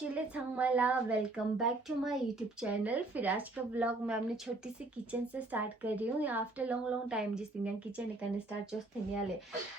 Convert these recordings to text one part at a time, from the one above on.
चुले संगमाला welcome back to my YouTube channel. फिर आज का ब्लॉग मैं अपनी छोटी सी किचन से स्टार्ट कर रही हूँ। आफ्टर लॉन्ग टाइम जिस दिन किचन का स्टार्ट चोस्ते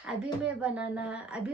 अभी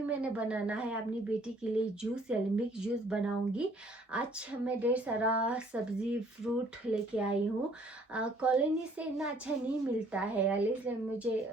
मैंने बनाना है अपनी बेटी के लिए जूस या मिक्स जूस बनाऊंगी। आज मैं ढेर सारा सब्जी फ्रूट लेके आई हूँ। कॉलोनी से इतना अच्छा नहीं मिलता है, इसलिए मुझे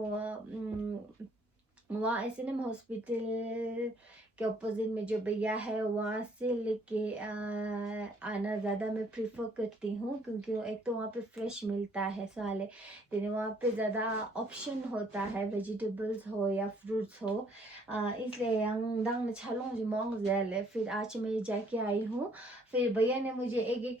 वहाँ एस एन एम हॉस्पिटल के अपोजिट में जो भैया है वहाँ से लेके आना ज़्यादा मैं प्रीफर करती हूँ, क्योंकि एक तो वहाँ पे फ्रेश मिलता है साले तेने, वहाँ पे ज़्यादा ऑप्शन होता है, वेजिटेबल्स हो या फ्रूट्स हो। इसलिए यंग में छालों जो मांग ज़्यादा। फिर आज मैं जाके आई हूँ। फिर भैया ने मुझे एक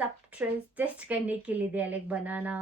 सब टेस्ट करने के लिए दिया, लाइक बनाना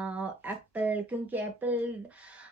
एप्पल, क्योंकि एप्पल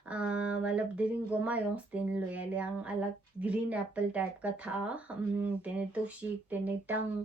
मतलब दिन गोमा योंग लो yang अलग ग्रीन एप्पल टाइप का था। तेने तो शीक तेने टंग।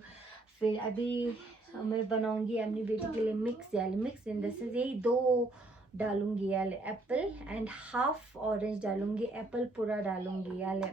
फिर अभी मैं बनाऊंगी अपनी बेटी के लिए मिक्स इन द सेंस यही दो डालूंगी Yale, Apple and half orange डालूंगी, एप्पल पूरा डालूंगी याले,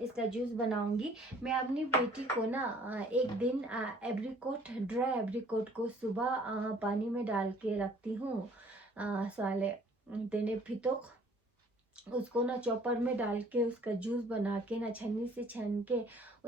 इसका जूस बनाऊंगी। मैं अपनी बेटी को ना एक दिन ड्राई एब्रिकोट को सुबह पानी में डाल के रखती हूँ साले तेने, फिर तो उसको ना चॉपर में डाल के उसका जूस बना के ना छन्नी से छन के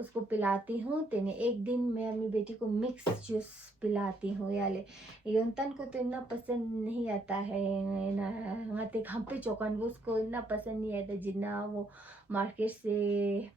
उसको पिलाती हूँ। तेने एक दिन मैं अपनी बेटी को मिक्स जूस पिलाती हूँ याले। योंतन को तो इतना पसंद नहीं आता है ना, वहाँ हम पे चौकान वो उसको इतना पसंद नहीं आता जितना वो मार्केट से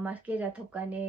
मार्केट अथोकाने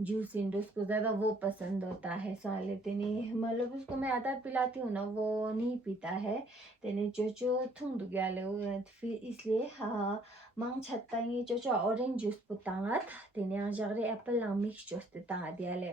जूस इंडोस को ज़्यादा वो पसंद होता है साले तेने, मतलब उसको मैं आधा पिलाती हूँ ना वो नहीं पीता है तेने चोचो थूं दुग्याले। फिर इसलिए मांग छत्ता ये चोचो ऑरेंज जूस पुतांगात तेने आजारे एप्पल ना मिक्स जूस देता दियाले।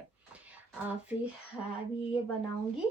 फिर अभी ये बनाऊंगी।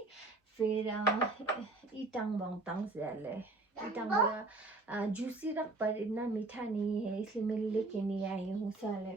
फिर इटांग बोंगटांग से इटांग जूसी रख पर इतना मीठा नहीं है, इसलिए मैं लेके नहीं आई हूँ साले।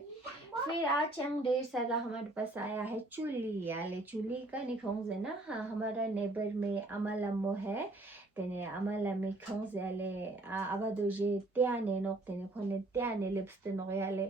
फिर आज हम ढेर सारा हमारे पास आया है चूल्ही याले, चूल्ही का निखोंग से ना हमारा नेबर में अमलम्बो है तेने अमलमी खोंग से याले आबादोजे त्याने नोक तेने खोने त्याने लिपस्ते नोक याले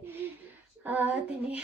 तेने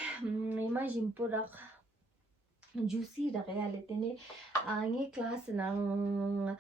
इमेजिन पूरा जूसी रखया लेते ने ये क्लास नंग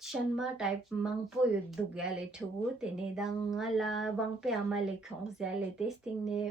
शनमा टाइप मंगपो युद्ध गया ले ठो तेने दंगला वंग पे आमाले खोंग से ले टेस्टिंग ने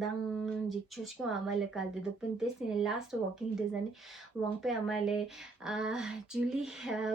दंग जिक्चुश को आमाले काल दे दुपन टेस्टिंग ने लास्ट वॉकिंग डिजाइन वंग पे आमाले जूली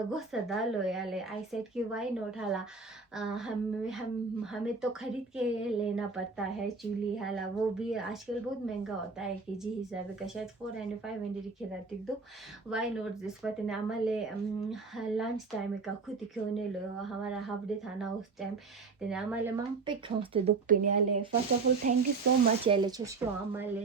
गो सदा लो याले। आई सेड कि वाई नोट हाला हमें तो खरीद के लेना पड़ता है चूल्ही हाला, वो भी आजकल बहुत महंगा होता है केजी हिसाब का, शायद 495 रहती दो वाई नोट जिस पर आमाले लंच टाइम का खुद क्यों लो हमारा हाफ डे था ना उस टाइम तेने आमाले मंग पे खोंसते दुख पिने आले। First of all thank you so much याले छोस्को आमाले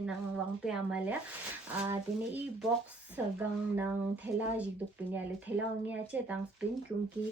नंग वंग पे आमाले तेने ई बॉक्स गंग नंग थैला जिक दुख पिने आले, थैला होंगे अच्छे तंग स्पिन क्योंकि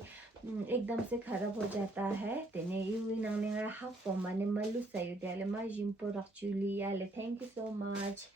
एकदम से खराब हो जाता है तेने यू नंग हाफ माने मल्लू सही याले मा जिम्पो रखचुली याले। थैंक यू सो मच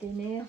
तेने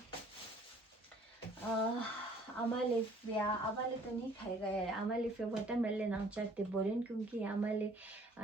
आमाले तो नहीं खाएगा यार, आमाले फिर वाटरमेलन नाम चाहते बोरेन क्योंकि आमाले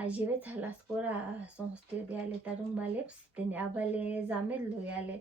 जीवे थला स्कोरा सोचते याले तारुंग मालेप्स तेने आबाले जामेल लो याले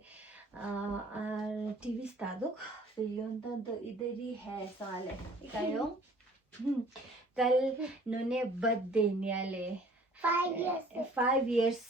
टीवी स्टादो। फिर यों तो इधर ही है साले इकायो कल नोने बर्थडे न्याले 5 years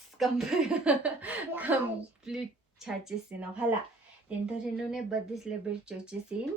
कंप्लीट छाचे से ना हला इन्होंने बर्थडे सेलिब्रेट चोचे सीन,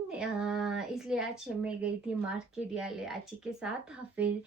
इसलिए आज मैं गई थी मार्केट याले आची के साथ। फिर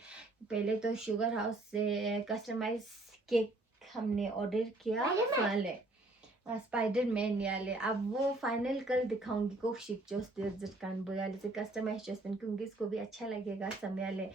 पहले तो शुगर हाउस से कस्टमाइज केक हमने ऑर्डर किया साले स्पाइडरमैन याले, अब वो फाइनल कल दिखाऊंगी कोशिश जोस्कान बोयाले से कस्टमाइज जोस्टन क्योंकि इसको भी अच्छा लगेगा समयाले।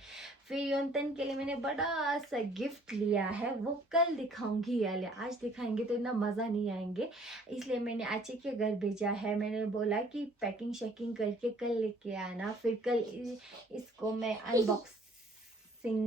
फिर योंतन के लिए मैंने बड़ा सा गिफ्ट लिया है, वो कल दिखाऊंगी याले, आज दिखाएंगे तो इतना मज़ा नहीं आएंगे, इसलिए मैंने आची के घर भेजा है। मैंने बोला कि पैकिंग शैकिंग करके कल लेके आना, फिर कल इसको मैं अनबॉक्सिंग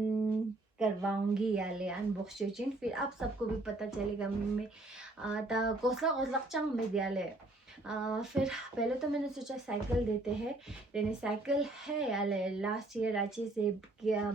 करवाऊंगी याले अनबॉक्सिंग, फिर आप सबको भी पता चलेगा मैं कोसला कोसला चंग में दियाले। फिर पहले तो मैंने सोचा साइकिल देते हैं, यानी साइकिल है याले लास्ट ईयर अच्छे से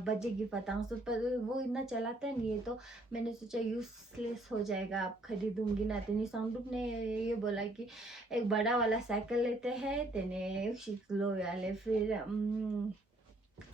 बजेगी पतंग सो, पर वो इतना चलाता नहीं है तो मैंने सोचा यूजलेस हो जाएगा, अब खरीदूंगी ना। तेने साउंडुप ने ये बोला कि एक बड़ा वाला साइकिल लेते हैं, तेने सीख लो याले। फिर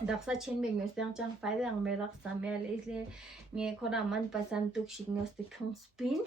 दक्सा छेन में न्यूज़ चंग फायदे अंग में रख समय याले, इसलिए मैं थोड़ा मन पसंद तुक सीख न्यूज़ स्पिन।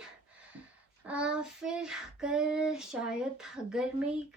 फिर कल शायद गर्मी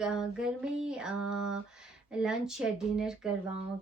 लंच या डिनर करवाऊँ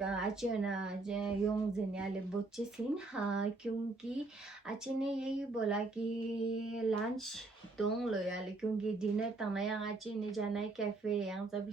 अच्छे ना योंग जिन्याले बच्चे सीन। हाँ, क्योंकि अच्छे ने यही बोला कि लंच दोंग लो याले, क्योंकि डिनर तनाया अच्छे ने जाना है कैफे यहाँ सब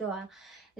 तो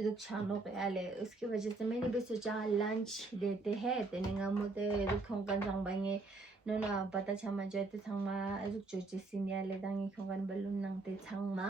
रुक छानो याले, उसकी वजह से मैंने भी सोचा लंच देते हैं। तेनेगा मुझे रुकों का संभाएंगे नोना पता छमा जाते छमा रुक चोचे सीनियर दांगी खोगन बलून नंगते छमा।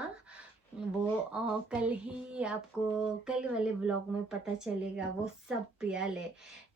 वो कल ही आपको कल वाले ब्लॉग में पता चलेगा वो सब पियाले।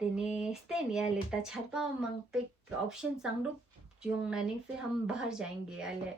तेने स्टेन याले ता छरपा मंग पे ऑप्शन संगडुप जोंग नानी, फिर हम बाहर जाएंगे याले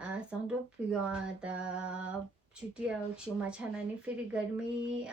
संगडुप यो ता छुट्टियां क्षमा छानानी, फिर गर्मी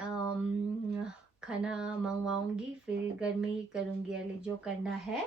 खाना मंगवाऊंगी, फिर गर्मी करूंगी याले जो करना है।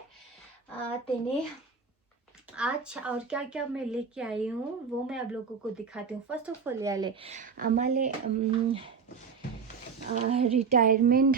तेने आज और क्या क्या मैं लेके आई हूँ वो मैं आप लोगों को दिखाती हूँ। फर्स्ट ऑफ ऑल याले हमारे रिटायरमेंट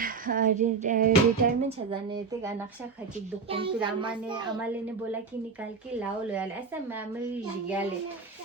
सजाने थे का नक्शा खची दुकान, फिर अमाले ने बोला कि निकाल के लाओ लो याले, ऐसा मेमोरी याले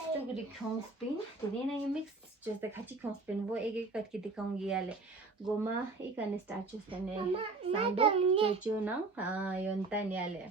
तो रिखोंग स्पिन तेने ना ये मिक्स जैसे खची खोंग स्पिन वो एक एक करके दिखाऊंगी याले। गोमा एक अने स्टैचू तेने सांडो चोचो ना योंता याले।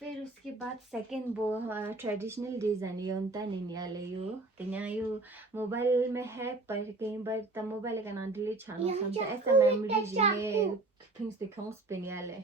फिर उसके बाद सेकेंड वो ट्रेडिशनल डिज़ाइन योंता नियाले यो तेना यो मोबाइल में है, पर कई बार तब मोबाइल का नाम डिलीट छानो समझा, ऐसा मेमोरीज में थिंग्स दिखाऊं स्पिनियाले।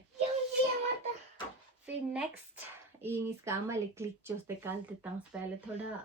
फिर नेक्स्ट इसका अमल क्लिक जो से काल देता हूँ, पहले थोड़ा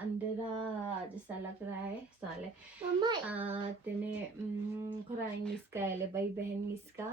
अंधेरा जैसा लग रहा है साले तेने थोड़ा इसका है भाई बहन इसका।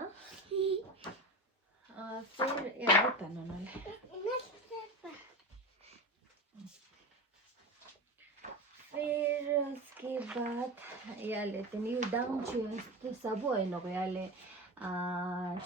फिर यार पहनना फिर उसके बाद यार लेते नहीं उदाम चुन सब है ना यार ले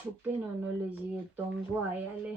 छुपे नॉलेजी तोंगो यार ले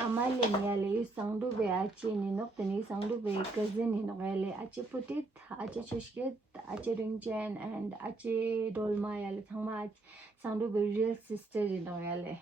अमाले यार ले संगडु बे अच्छे नहीं नोक तनी संगडु बे कज़न नहीं नोक यार ले अच्छे पुटित अच्छे चुस्केट अच्छे रिंगचैन एंड अच्छे डोलमा यार ले थंमा संगडु बे रियल सिस्टर नहीं नोक यार ले।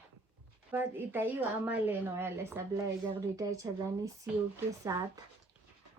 बाद इतायु अमाले नो यार ले सब ले जब रिटायर छजानी सीओ के साथ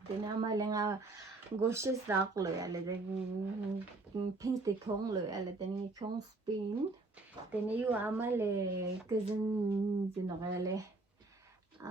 तेना अमालेंगा गोशेस राख लो यार ले फिंस ते खोंग लो यार ले तेनी खोंग स्पिन तेने यू अमाले कज़न जिनो यार ले 1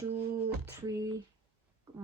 2 3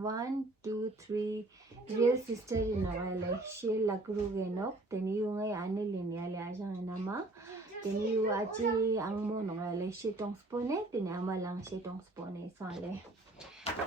1 2 3 रियल सिस्टर जिनो यार ले शे लकरू गेनो तेनी यू ngay आने लेने यार ले आजा है ना माँ तेनी यू आचे आंगमो नो यार ले शे टोंग स्पोने तेने अमालांग शे टोंग स्पोने साले।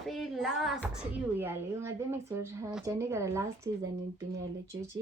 फिर last you Yale yung ade make sure चने का लास्ट सीजन इन पिने याले चुची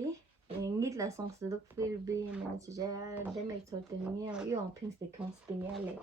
इंगित ला सॉन्ग से तो फिर भी मैंने सोचा ade make sure तेने ये ऑन पिंस से कौन पिने याले।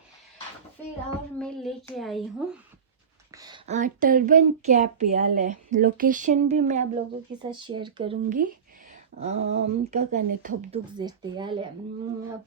फिर और मैं लेके आई हूँ टर्बन कैप याले, लोकेशन भी मैं आप लोगों के साथ शेयर करूँगी। क्या करने थोप दुख देते याले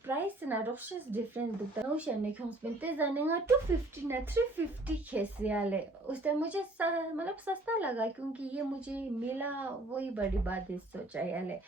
प्राइस ना रोशेस डिफरेंस दुखता नोशन ने क्यों स्पेंटे जानेगा 250 ना 350 कैसे याले उस टाइम मुझे मतलब सस्ता लगा क्योंकि ये मुझे मिला, वही बड़ी बात है सोचा याले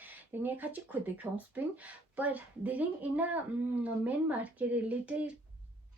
ये खची खुद क्यों स्पिन पर दिरिंग इना मेन मार्केट लिटिल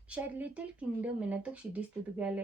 शायद लिटिल किंगडम में ना तो शिदिस तो गयाले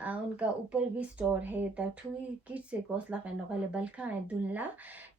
उनका ऊपर भी स्टोर है ताठुई किड से कोस ला कनो गले बल्का है दुनला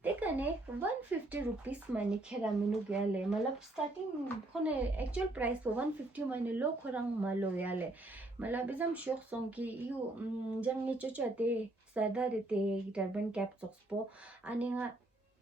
देखने 150 रुपीस माने खेरा मिनु गयाले मतलब स्टार्टिंग कोने एक्चुअल प्राइस को 150 माने लो खोरंग मालो गयाले मतलब एकदम शौक सोंग की यू जंग चोचते सदा देते टर्बन कैप सोक्सपो अनेगा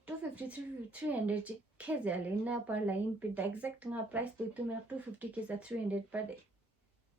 250 300 खेजाले ना पर लाइन पे एग्जैक्ट ना प्राइस तो तो मेरा 250 के साथ 300 पर दे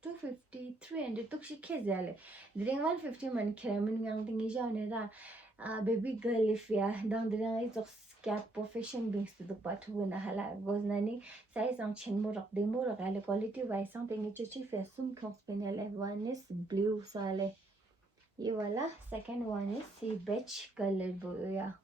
250 300 तो शी खेजाले दिरेंग 150 मन खेरा मिनु यांग तिंगी जाने रा baby girl if ya dang dang is of cap profession beings to the part who na hala goes nani size on chin more of the more of quality wise something it chief assume company one is blue sale ये वाला second one is see beige colored boya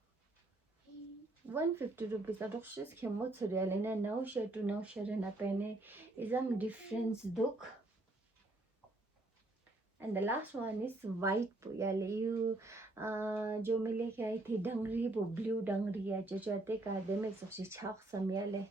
150 rupees adoptions khemo surreal na now shirt to now shirt na pehne ism difference duk. And the last one is white Yale you जो मैं लेके आई थी dungaree वो blue dungaree है जो चाहते कादे में सबसे छाक समयाले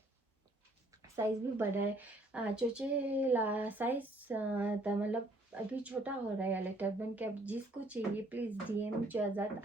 साइज भी बड़ा है चोचे ला साइज मतलब अभी छोटा हो रहा है याले टर्बन कैप जिसको चाहिए प्लीज़ डीएम जो आज़ाद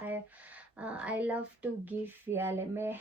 आई लव टू गिव याले मैं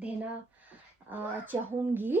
देना चाहूँगी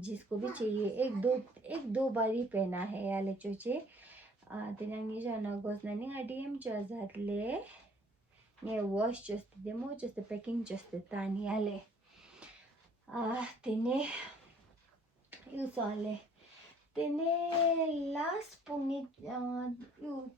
जिसको भी चाहिए एक दो बार ही पहना है Yale चोचे tinangi jana gos nani adiem jazat le ne wash just demo just the packing just the tani ale tene usale tene last pungi you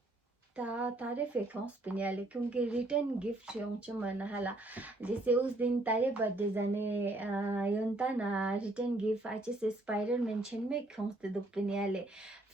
तारे फेंको स्पिनियाले क्योंकि रिटर्न गिफ्ट योंच मन हाला जैसे उस दिन तारे बर्थडे जाने योंता ना रिटर्न गिफ्ट अच्छे से स्पाइडर मेंशन में खोंसते दो पिनियाले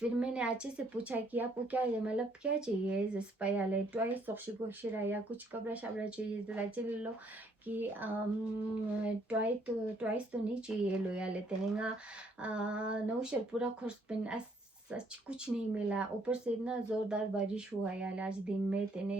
फिर मैंने अच्छे से पूछा कि आपको क्या है मतलब क्या चाहिए इस स्पाइडर ट्वाइस सॉक्सी को शिरा या कुछ कपड़ा शबड़ा चाहिए तो अच्छे ले लो कि ट्वाइस तो नहीं चाहिए लो या लेते हैं नौशर पूरा खुश पिन सच कुछ नहीं मिला ऊपर से इतना ज़ोरदार बारिश हुआ यार आज दिन में तेने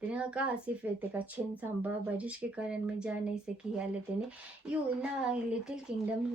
तेने कहा सिर्फ तेका छिन संभा बारिश के कारण मैं जा नहीं सकी यार तेने यू ना लिटिल किंगडम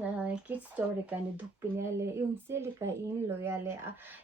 किड्स स्टोर का ने धुपिने याले उनसे लिखा इन लो याले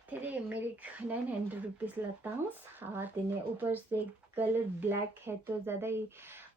तेरे मेरे 900 रुपीस लतांग्स हाँ तेने ऊपर से कलर ब्लैक है तो ज़्यादा ही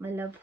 मतलब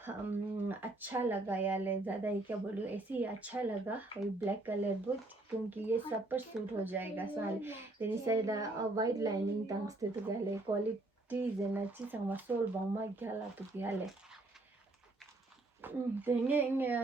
अच्छा लगा याले ज़्यादा ही क्या बोलूँ ऐसे ही अच्छा लगा ब्लैक कलर बुक क्योंकि ये सब पर सूट हो जाएगा साल तेनी साइड वाइट लाइनिंग टांग्स तो गले क्वालिटी जेना ची संग सोल बंमा गला तो गले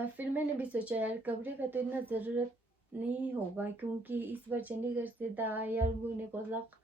फिर मैंने भी सोचा यार कपड़े का तो इतना ज़रूरत नहीं होगा क्योंकि इस बार चंडीगढ़ से यार ने को लक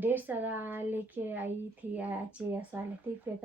ढेर सारा लेके आई थी अच्छे या साल थी फिर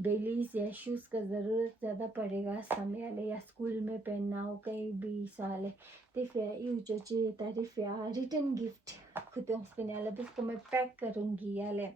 बेलीज या शूज़ का ज़रूरत ज़्यादा पड़ेगा समय या स्कूल में पहनना हो कहीं भी साल तो फिर यू जो तारीफ या रिटर्न गिफ्ट खुद उसने यार इसको मैं पैक करूँगी यार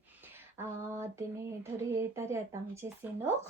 तेने थोड़े तारे तांचे से नो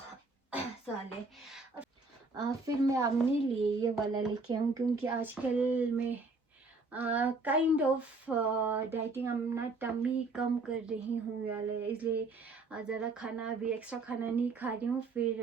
साले फिर मैं अपने लिए ये वाला लेके आऊँ क्योंकि आजकल मैं काइंड ऑफ डाइटिंग अपना टमी कम कर रही हूँ यार इसलिए ज़्यादा खाना भी एक्स्ट्रा खाना नहीं खा रही हूँ फिर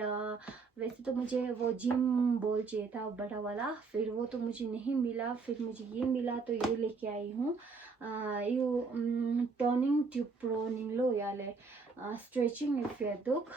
वैसे तो मुझे वो जिम बॉल चाहिए था बड़ा वाला फिर वो तो मुझे नहीं मिला फिर मुझे ये मिला तो ये लेके आई हूँ ये टर्निंग ट्यूब प्रोनिंग लो यार स्ट्रेचिंग इफेक्ट दुख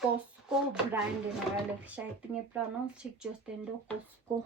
Costco brand in शायद तुम्हें pronounce ठीक जो स्टैंडो Costco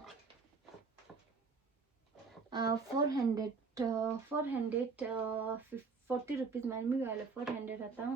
440 रुपीस मैंने भी वाले 400 आता हूँ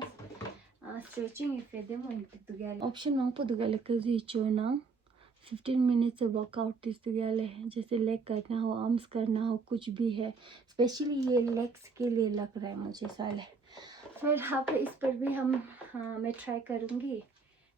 स्ट्रेचिंग इफेक्ट दे वो तो गया ऑप्शन मांग तो गया लेकर जी चोना 15 मिनट से वर्कआउट इस गया ले जैसे लेग करना हो आर्म्स करना हो कुछ भी है स्पेशली ये लेग्स के लिए लग रहा है मुझे साले फिर यहाँ पे इस पर भी हम मैं ट्राई करूँगी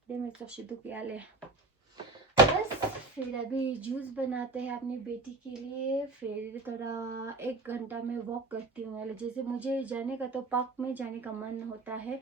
दे मैं तो शुद्ध किया ले बस फिर अभी जूस बनाते हैं अपनी बेटी के लिए फिर थोड़ा 1 घंटा में वॉक करती हूँ जैसे मुझे जाने का तो पार्क में जाने का मन होता है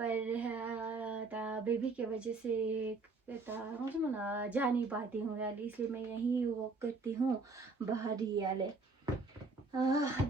पर बेबी की वजह से मुझे ना जा नहीं पाती हूँ यार इसलिए मैं यहीं वॉक करती हूँ बाहर ही यार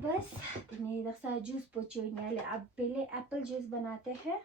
बस तुम्हें रसा जूस पोचो यार अब पहले एप्पल जूस बनाते हैं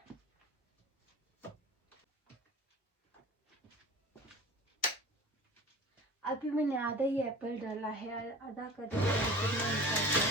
अभी मैंने आधा ही एप्पल डाला है आधा का कितना निकालते हैं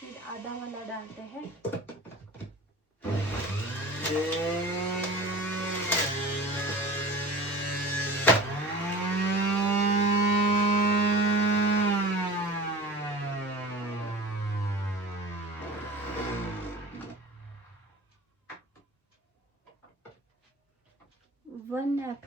फिर आधा वाला डालते हैं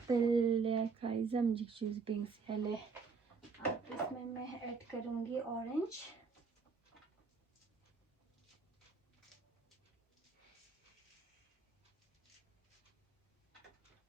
एप्पल खाइजम जिक्चूज बिंग्स हेले। अब इसमें मैं ऐड करूँगी ऑरेंज।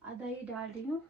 आधा ही डाल रही हूँ।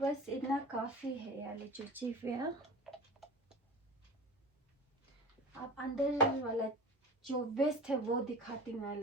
बस इतना काफ़ी है यार चुची फेयर। अब अंदर वाला जो वेस्ट है वो दिखाती हूँ यार।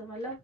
मतलब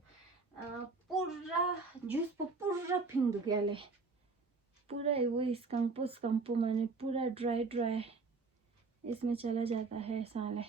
पूरा जूस को पूरा फिंग गया ले, पूरा वो स्कंपो माने पूरा ड्राई इसमें चला जाता है साले।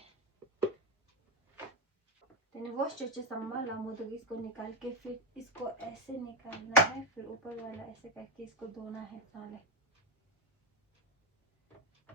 मैंने वॉश चचे संभाला मुझे, तो इसको निकाल के फिर इसको ऐसे निकालना है, फिर ऊपर वाला ऐसे करके इसको धोना है साले।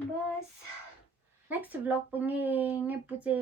बस नेक्स्ट व्लॉग पुंगे पुचे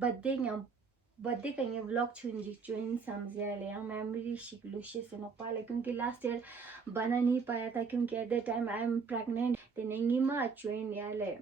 बर्थडे कहीं व्लॉग छुंजी चुइन समझे ले मेमोरी शिकलुशी से नोपाले, क्योंकि लास्ट ईयर बना नहीं पाया था क्योंकि at the time I am pregnant. तेनेंगी मा चुइन याले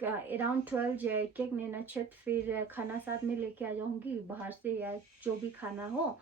अराउंड 12 जाए केक ने नचत, फिर खाना साथ में लेके आ जाऊंगी बाहर से या जो भी खाना हो,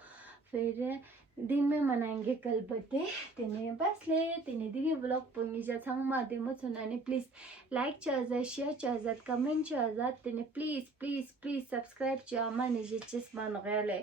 फिर दिन में मनाएंगे कल बर्थडे। तेने बस ले तेने दिगी व्लॉग पुंगी जा संग मा दे मत सुनाने। प्लीज लाइक चाहता, शेयर चाहता, कमेंट चाहता, तेने प्लीज सब्सक्राइब चाह माने जे चेस मान गले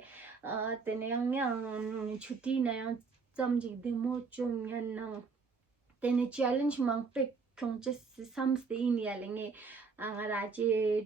तेने yang छुट्टी ना yang समझी दे मो चोंग ना तेने चैलेंज मांग पे क्यों जैसे समझते ही नहीं आलेंगे अगर आज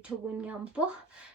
ठगुन यंपो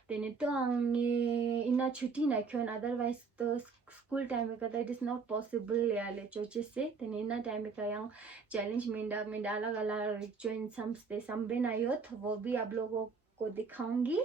तेने तो आंगे इना छुट्टी ना क्यों, अदरवाइज तो स्कूल टाइम में कहता इट इज़ नॉट पॉसिबल याले चोचे से तेने इना टाइम में का yang चैलेंज में अलग अलग जो इन समझते समझे ना यो तो वो भी आप लोगों को दिखाऊंगी।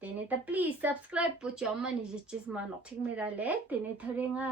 तेने तो प्लीज सब्सक्राइब पुचो मनी जिस मानो ठीक मेरा ले तेने थोड़ेंगा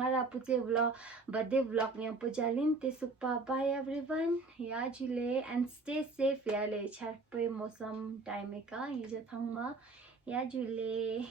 ngara puche vlog birthday vlog yang pujalin te supa bye everyone ya jule and stay safe ya le char pe mosam time ka ye ja thangma ya jule।